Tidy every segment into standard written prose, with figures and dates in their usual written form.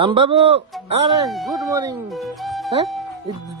राम बाबू अरे good morning है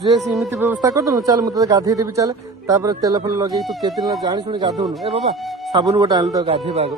dress इमिति व्यवस्था कर दनु चल मते गाधे देबी चल तापर तेल फल लगे तू केते न जानि सुनी गाधोनु ए बाबा साबुन गोटे आन तो गाधे बाग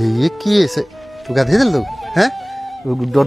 ये की से तू गाधे देल तो हैं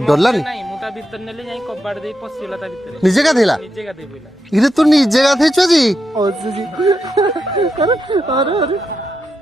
डरला नहीं मुता भीतर नेले जाई कबाड़ दे पसिला ता भीतर निजे गाधेला निजे गाधे बोला इरे तू निजे गाधे छ जी ओ जी अरे अरे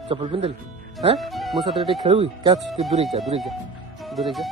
चप्पल पिन देल हैं मो साथे टे खेलु क्या दूर जा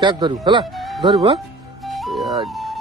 क्या धरू हला धरू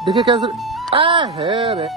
देखे क्या है रे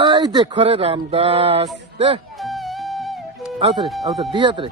आई देखो रे रामदास दे आउथरे दिया तरे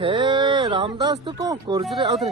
हे रामदास तू कौन कर रे आउथरे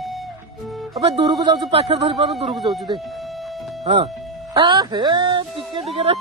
अबे दूर को जाऊ पाखे धरी पार दूर को जाऊ दे हाँ हे टिके टिके रे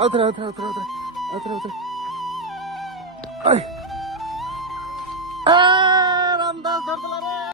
आउथरे रामदास धरला रे